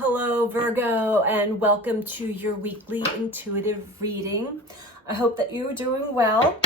Hello, Virgo, and welcome to your weekly intuitive reading. I hope that you're doing well.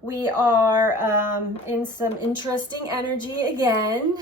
We are in some interesting energy again,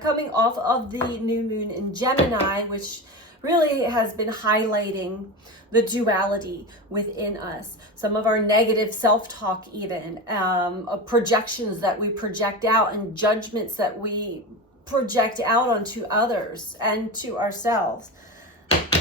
coming off of the new moon in Gemini, which really has been highlighting the duality within us. Some of our negative self-talk even, projections that we project out and judgments that we project out onto others and to ourselves.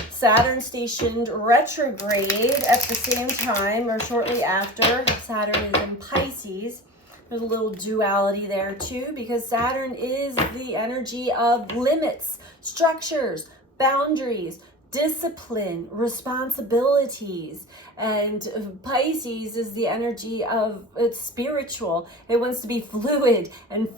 Saturn stationed retrograde at the same time or shortly after. Saturn is in Pisces. There's a little duality there too, because Saturn is the energy of limits, structures, boundaries, discipline, responsibilities, and Pisces is the energy of it's spiritual. It wants to be fluid and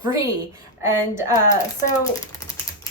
free, and so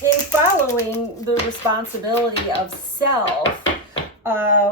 in following the responsibility of self,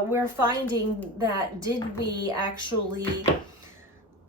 we're finding that did we actually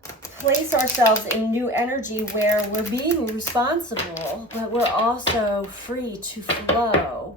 place ourselves in new energy where we're being responsible, but we're also free to flow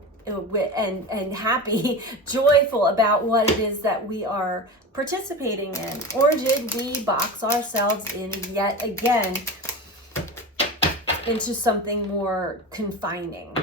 and happy, joyful about what it is that we are participating in? Or did we box ourselves in yet again into something more confining?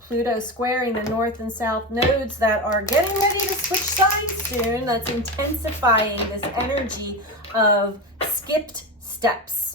Pluto squaring the north and south nodes that are getting ready to switch signs soon. That's intensifying this energy of skipped steps.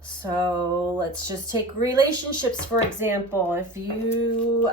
So let's just take relationships, for example. If you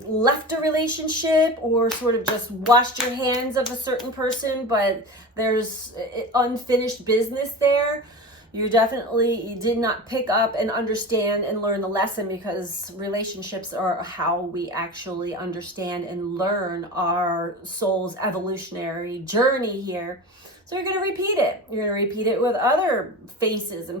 left a relationship or sort of just washed your hands of a certain person, but there's unfinished business there, you did not pick up and understand and learn the lesson, because relationships are how we actually understand and learn our soul's evolutionary journey here. So you're going to repeat it. You're going to repeat it with other faces and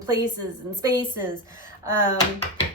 places and spaces.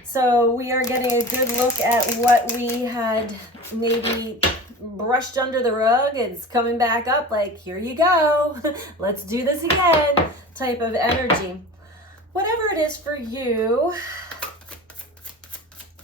So we are getting a good look at what we had maybe brushed under the rug. It's coming back up like, here you go. Let's do this again type of energy. Whatever it is for you,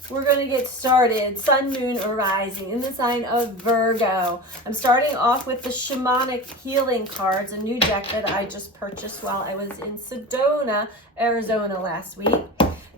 we're going to get started. Sun, moon, or rising in the sign of Virgo. I'm starting off with the Shamanic Healing cards, a new deck that I just purchased while I was in Sedona, Arizona last week.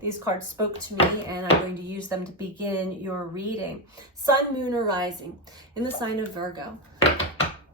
These cards spoke to me, and I'm going to use them to begin your reading. Sun, moon, or rising in the sign of Virgo.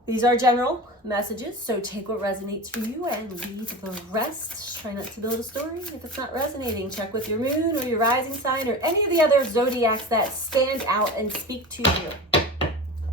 These are general messages, so take what resonates for you and leave the rest. Try not to build a story if it's not resonating. Check with your moon or your rising sign or any of the other zodiacs that stand out and speak to you.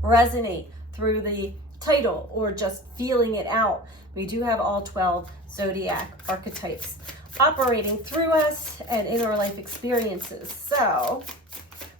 Resonate through the title or just feeling it out. We do have all 12 zodiac archetypes operating through us and in our life experiences. So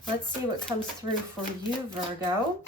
let's see what comes through for you, Virgo.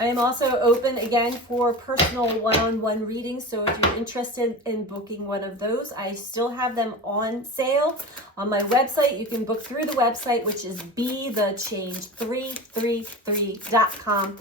I am also open again for personal one-on-one readings. So if you're interested in booking one of those, I still have them on sale on my website. You can book through the website, which is BeTheChange333.com.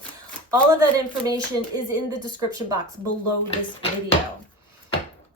All of that information is in the description box below this video.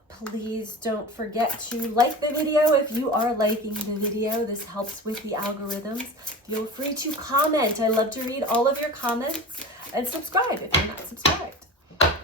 Please don't forget to like the video if you are liking the video. This helps with the algorithms. Feel free to comment. I love to read all of your comments. And subscribe if you're not subscribed.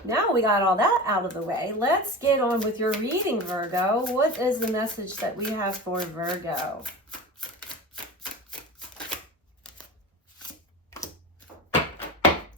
Now we got all that out of the way. Let's get on with your reading, Virgo. What is the message that we have for Virgo?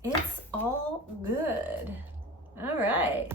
It's all good. All right.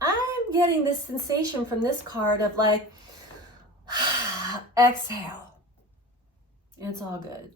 I'm getting this sensation from this card of like, exhale. It's all good.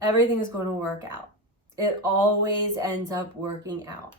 Everything is going to work out. It always ends up working out.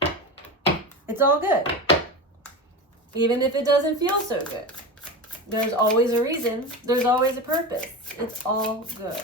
It's all good. Even if it doesn't feel so good. There's always a reason. There's always a purpose. It's all good.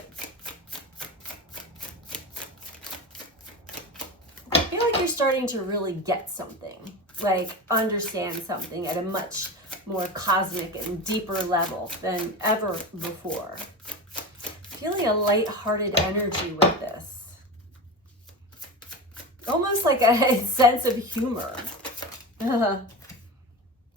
I feel like you're starting to really get something. Like understand something at a much more cosmic and deeper level than ever before. Feeling a light-hearted energy with this. almost like a sense of humor.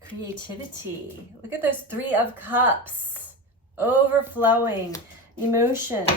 Creativity. Look at those 3 of Cups. Overflowing emotions.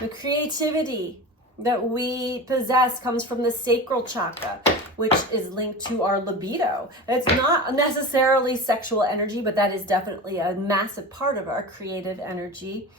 The creativity that we possess comes from the sacral chakra, which is linked to our libido. It's not necessarily sexual energy, but that is definitely a massive part of our creative energy.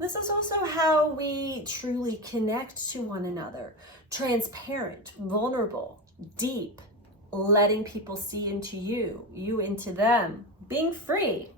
This is also how we truly connect to one another. Transparent, vulnerable, deep, letting people see into you, you into them, being free.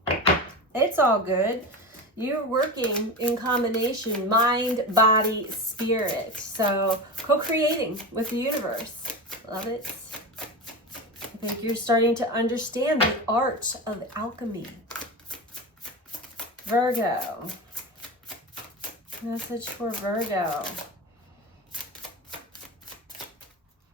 It's all good. You're working in combination, mind, body, spirit. So co-creating with the universe. Love it. I think you're starting to understand the art of alchemy. Virgo. Message for Virgo.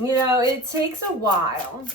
You know, it takes a while.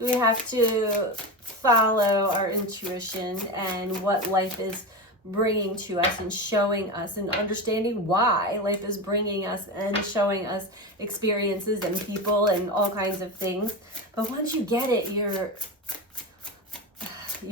We have to follow our intuition and what life is bringing to us and showing us and understanding why life is bringing us and showing us experiences and people and all kinds of things. But once you get it, you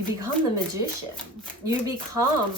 become the magician. You become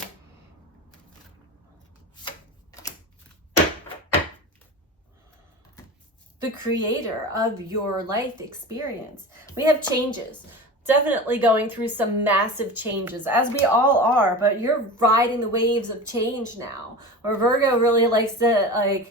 the creator of your life experience. We have changes. Definitely going through some massive changes, as we all are, but you're riding the waves of change now. Or Virgo really likes to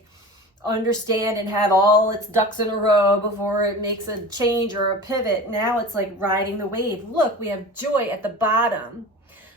understand and have all its ducks in a row before it makes a change or a pivot. Now it's like riding the wave. Look, we have joy at the bottom.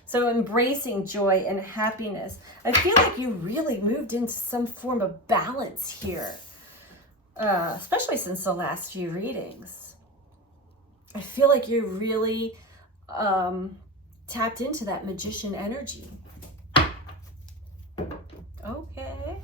So embracing joy and happiness. I feel like you really moved into some form of balance here, especially since the last few readings. I feel like you're really tapped into that magician energy. Okay.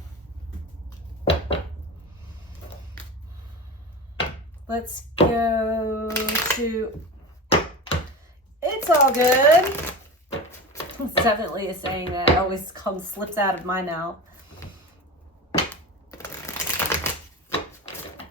Let's go to it's all good. It's definitely a saying that always slips out of my mouth. It's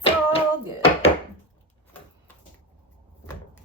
all good.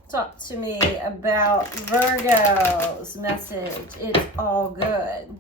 Talk to me about Virgo's message. It's all good.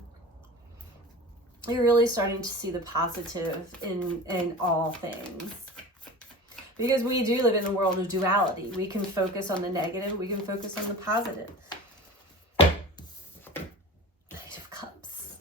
You're really starting to see the positive in all things. Because we do live in a world of duality. We can focus on the negative. We can focus on the positive. Knight of Cups.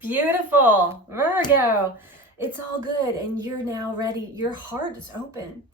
Beautiful. Virgo. It's all good. And you're now ready. Your heart is open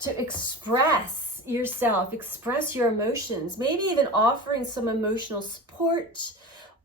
to express yourself, express your emotions, maybe even offering some emotional support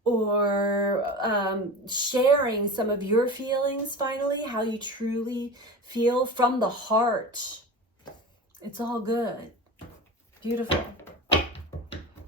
or sharing some of your feelings finally, how you truly feel from the heart. It's all good. Beautiful.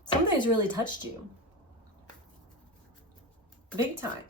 Something's really touched you. Big time.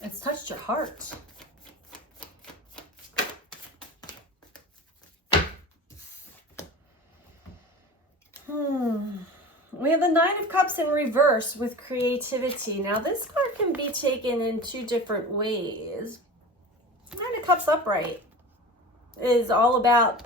It's touched your heart. We have the Nine of Cups in reverse with creativity. Now, this card can be taken in 2 different ways. Nine of Cups upright is all about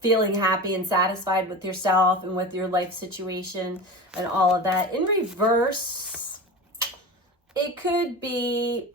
feeling happy and satisfied with yourself and with your life situation and all of that. In reverse, it could be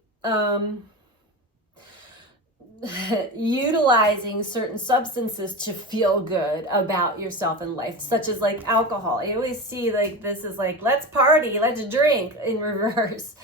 utilizing certain substances to feel good about yourself in life, such as like alcohol. You always see like this is like, let's party, let's drink in reverse.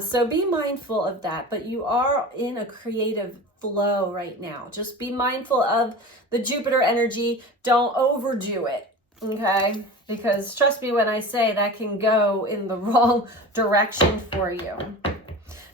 So be mindful of that, but you are in a creative flow right now. Just be mindful of the Jupiter energy. Don't overdo it, okay? Because trust me when I say that can go in the wrong direction for you.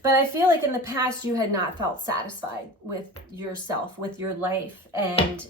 But I feel like in the past you had not felt satisfied with yourself, with your life. And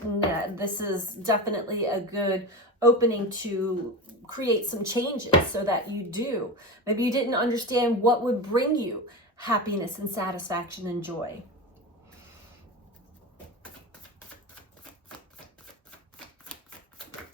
this is definitely a good opening to create some changes so that you do. Maybe you didn't understand what would bring you happiness and satisfaction and joy.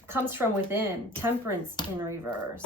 Comes from within. Temperance in reverse.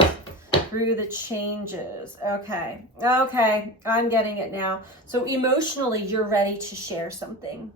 through the changes. Okay. Okay. I'm getting it now. So emotionally, you're ready to share something.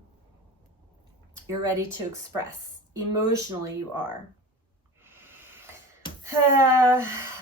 You're ready to express. Emotionally, you are.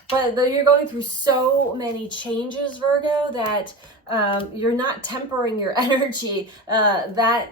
But you're going through so many changes, Virgo, that you're not tempering your energy. That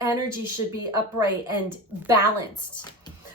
energy should be upright and balanced.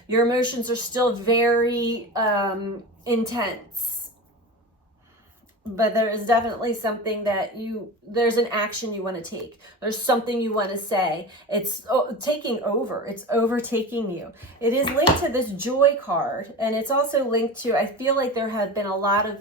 Your emotions are still very intense, but there is definitely something that there's an action you want to take. There's something you want to say. It's taking over. It's overtaking you. It is linked to this joy card, and it's also linked to, I feel like there have been a lot of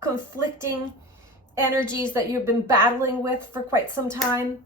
conflicting energies that you've been battling with for quite some time.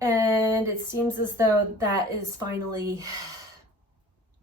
And it seems as though that is finally,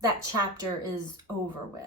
that chapter is over with.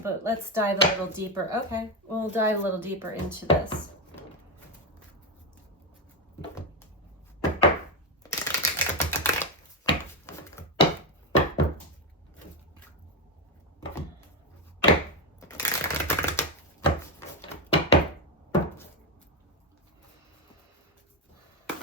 But let's dive a little deeper. Okay, we'll dive a little deeper into this.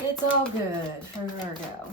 It's all good for Virgo.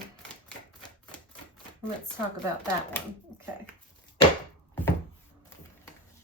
Let's talk about that one. Okay.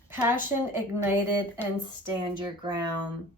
Passion ignited and stand your ground.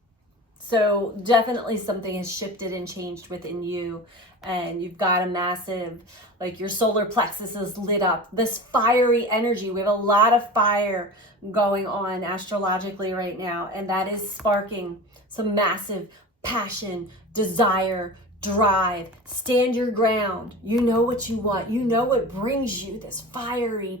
So definitely something has shifted and changed within you, and you've got a massive, like your solar plexus is lit up. This fiery energy, we have a lot of fire going on astrologically right now, and that is sparking some massive passion, desire, drive. Stand your ground. You know what you want. You know what brings you this fiery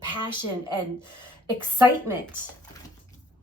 passion and excitement.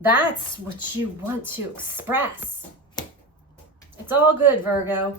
That's what you want to express. It's all good, Virgo.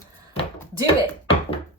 Do it.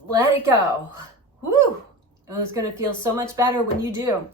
Let it go. Woo! And it's going to feel so much better when you do.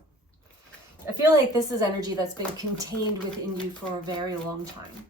I feel like this is energy that's been contained within you for a very long time.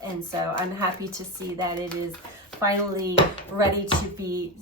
And so I'm happy to see that it is finally ready to be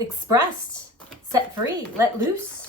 expressed, set free, let loose.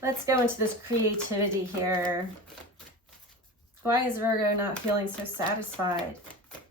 Let's go into this creativity here. Why is Virgo not feeling so satisfied?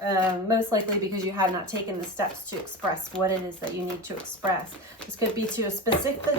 Most likely because you have not taken the steps to express what it is that you need to express. This could be to a specific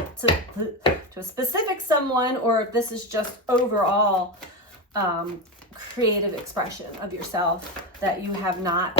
someone, or if this is just overall creative expression of yourself that you have not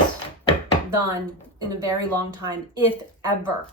done in a very long time, if ever.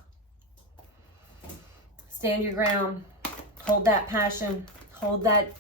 Stand your ground. Hold that passion, hold that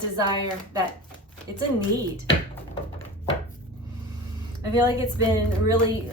desire, that it's a need. I feel like it's been really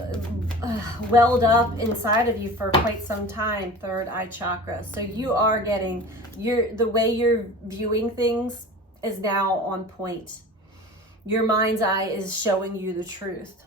welled up inside of you for quite some time, third eye chakra. So you are getting, the way you're viewing things is now on point. Your mind's eye is showing you the truth.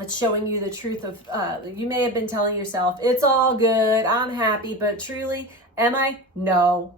It's showing you the truth of, you may have been telling yourself, it's all good, I'm happy, but truly, am I? No.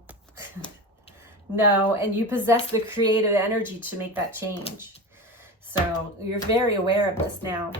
No, and you possess the creative energy to make that change. So you're very aware of this now.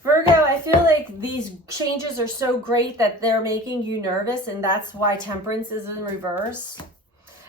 Virgo, I feel like these changes are so great that they're making you nervous, and that's why Temperance is in reverse.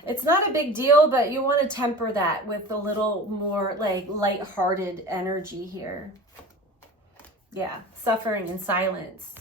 It's not a big deal, but you want to temper that with a little more like lighthearted energy here. Yeah, suffering in silence.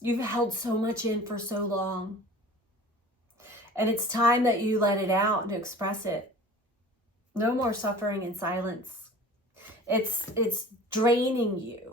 You've held so much in for so long. And it's time that you let it out and express it. No more suffering in silence. It's draining you.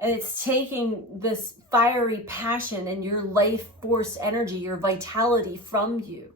And it's taking this fiery passion and your life force energy, your vitality from you.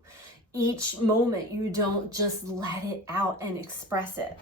Each moment you don't just let it out and express it.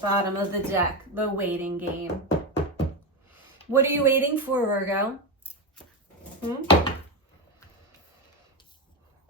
Bottom of the deck, the waiting game. What are you waiting for, Virgo?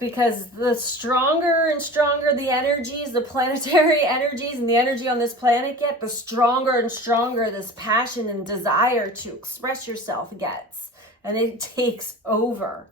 Because the stronger and stronger the energies, the planetary energies and the energy on this planet get, the stronger and stronger this passion and desire to express yourself gets. And it takes over.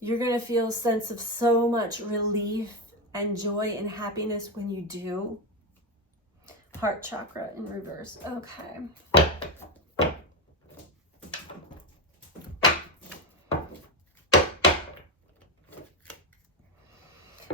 You're going to feel a sense of so much relief and joy and happiness when you do. Heart chakra in reverse. Okay.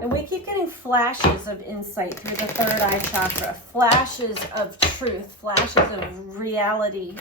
And we keep getting flashes of insight through the third eye chakra, flashes of truth, flashes of reality,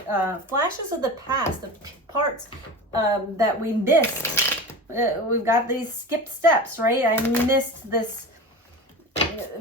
flashes of the past, of parts that we missed. We've got these skipped steps, right? I missed this,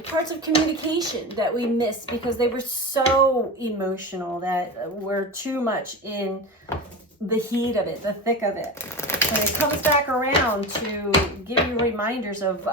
parts of communication that we missed because they were so emotional, that we're too much in the heat of it, the thick of it. And it comes back around to give you reminders of,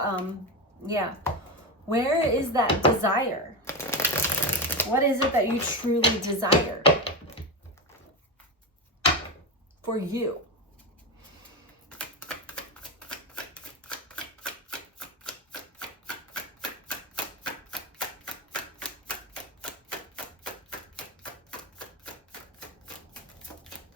where is that desire? What is it that you truly desire for you?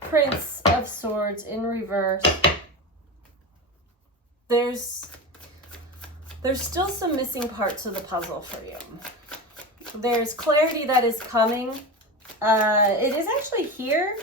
Prince of Swords in reverse. There's still some missing parts of the puzzle for you. There's clarity that is coming. It is actually here,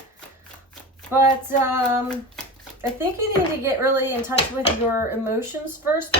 but I think you need to get really in touch with your emotions first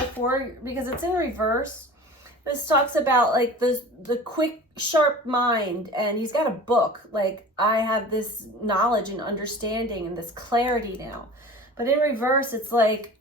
because it's in reverse. This talks about like the quick, sharp mind, and he's got a book. Like, I have this knowledge and understanding and this clarity now. But in reverse, it's like,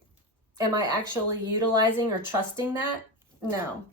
am I actually utilizing or trusting that? No.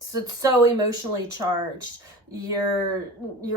So it's so emotionally charged. You're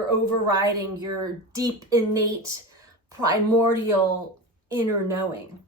overriding your deep, innate, primordial inner knowing.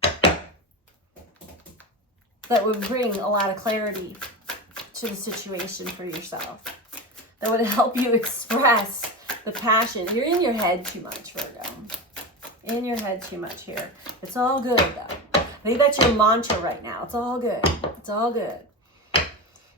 That would bring a lot of clarity to the situation for yourself. That would help you express the passion. You're in your head too much, Virgo. In your head too much here. It's all good, though. I think that's your mantra right now. It's all good. It's all good.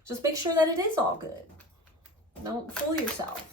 Just make sure that it is all good. Don't fool yourself.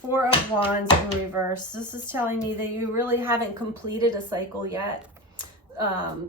Four of Wands in reverse. This is telling me that you really haven't completed a cycle yet.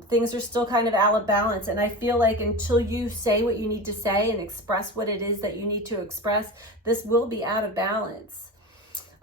Things are still kind of out of balance, and I feel like until you say what you need to say and express what it is that you need to express, this will be out of balance.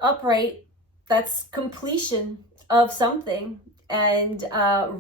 Upright, that's completion of something and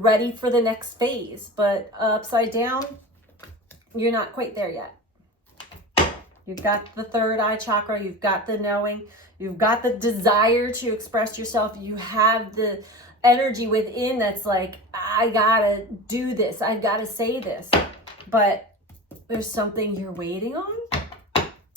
ready for the next phase, but upside down, you're not quite there yet. You've got the third eye chakra, you've got the knowing, you've got the desire to express yourself, you have the energy within that's like, I gotta do this, I gotta say this, but there's something you're waiting on.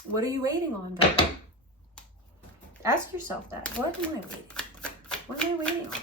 What are you waiting on, Virgo? Ask yourself that. What am I waiting? What am I waiting on?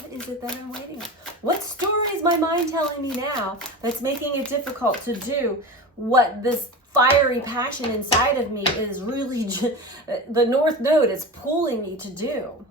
What is it that I'm waiting on? What story is my mind telling me now that's making it difficult to do what this fiery passion inside of me is really the North Node is pulling me to do?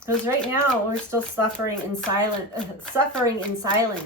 Because right now we're still suffering in silence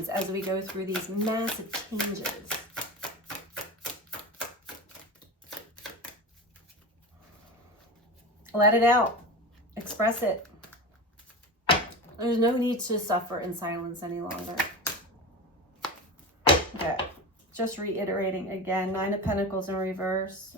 as we go through these massive changes. Let it out. Express it. There's no need to suffer in silence any longer. Okay, just reiterating again, Nine of Pentacles in reverse.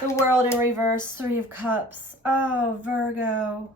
The World in reverse, Three of Cups. Oh, Virgo.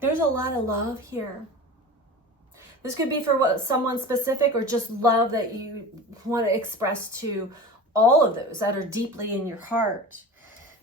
There's a lot of love here. This could be for someone specific, or just love that you want to express to all of those that are deeply in your heart.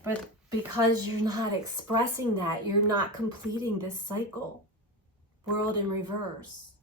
But because you're not expressing that, you're not completing this cycle. World in reverse.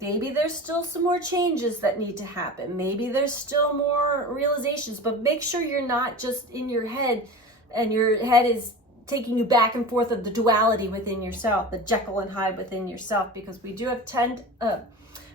Maybe there's still some more changes that need to happen. Maybe there's still more realizations, but make sure you're not just in your head and your head is taking you back and forth of the duality within yourself, the Jekyll and Hyde within yourself, because we do have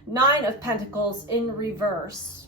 Nine of Pentacles in reverse.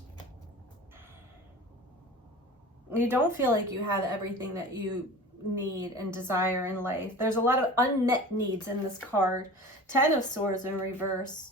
You don't feel like you have everything that you need and desire in life. There's a lot of unmet needs in this card. 10 of Swords in reverse.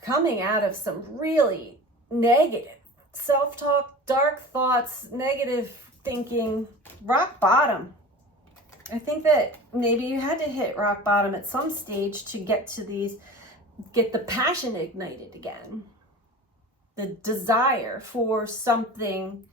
Coming out of some really negative self-talk, dark thoughts, negative thinking, rock bottom. I think that maybe you had to hit rock bottom at some stage to get the passion ignited again. The desire for something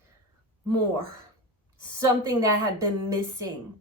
more, something that had been missing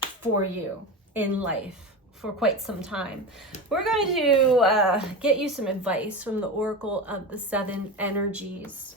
for you in life for quite some time. We're going to get you some advice from the Oracle of the Seven Energies.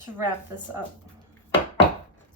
To wrap this up.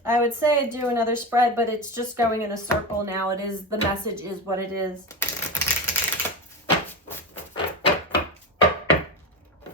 I would say I'd do another spread, but it's just going in a circle now. The message is what it is.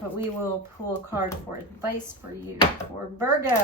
But we will pull a card for advice for you, for Virgo.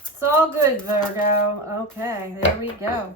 It's all good, Virgo. Okay, there we go.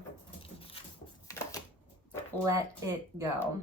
Let it go.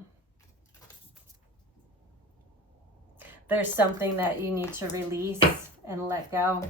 There's something that you need to release and let go,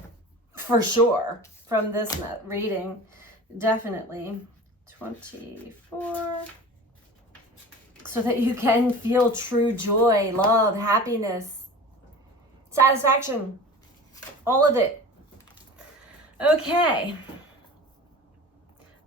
for sure, from this reading. Definitely. 24. So that you can feel true joy, love, happiness, satisfaction, all of it. Okay.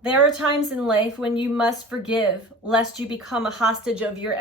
There are times in life when you must forgive, lest you become a hostage of your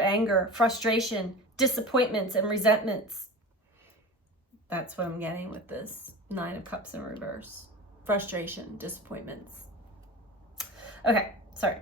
anger, frustration, disappointments, and resentments. That's what I'm getting with this 9 of Cups in reverse. Frustration, disappointments. Okay, sorry.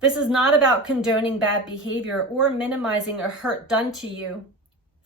This is not about condoning bad behavior or minimizing a hurt done to you.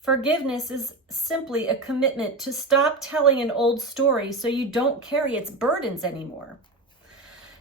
Forgiveness is simply a commitment to stop telling an old story so you don't carry its burdens anymore.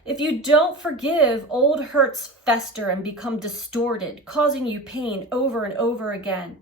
If you don't forgive, old hurts fester and become distorted, causing you pain over and over again.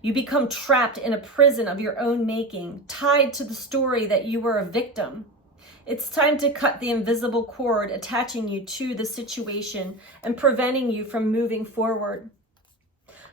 You become trapped in a prison of your own making, tied to the story that you were a victim. It's time to cut the invisible cord attaching you to the situation and preventing you from moving forward.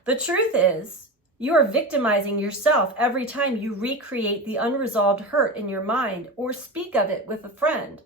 The truth is, you are victimizing yourself every time you recreate the unresolved hurt in your mind or speak of it with a friend.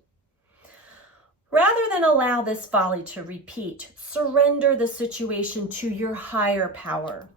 Rather than allow this folly to repeat, surrender the situation to your higher power.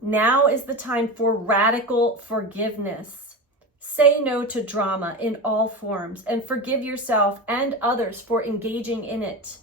Now is the time for radical forgiveness. Say no to drama in all forms and forgive yourself and others for engaging in it.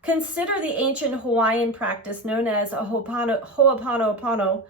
Consider the ancient Hawaiian practice known as a ho'oponopono.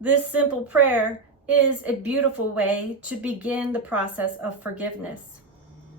This simple prayer is a beautiful way to begin the process of forgiveness.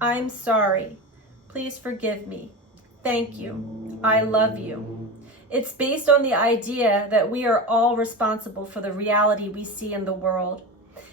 I'm sorry. Please forgive me. Thank you. I love you. It's based on the idea that we are all responsible for the reality we see in the world.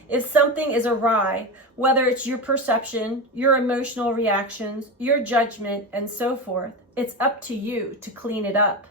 If something is awry, whether it's your perception, your emotional reactions, your judgment, and so forth, it's up to you to clean it up.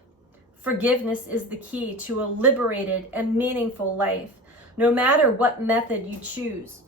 Forgiveness is the key to a liberated and meaningful life, no matter what method you choose.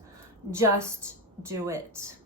Just do it.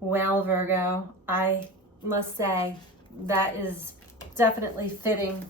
Well, Virgo, I must say that is definitely fitting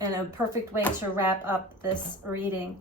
and a perfect way to wrap up this reading.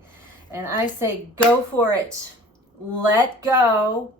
And I say go for it. Let go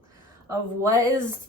of what is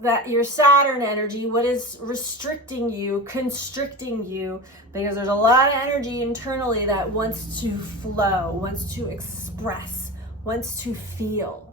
that your Saturn energy, what is restricting you, constricting you, because there's a lot of energy internally that wants to flow, wants to express, wants to feel.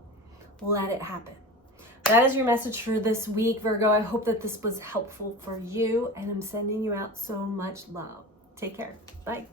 Let it happen. That is your message for this week, Virgo. I hope that this was helpful for you, and I'm sending you out so much love. Take care. Bye.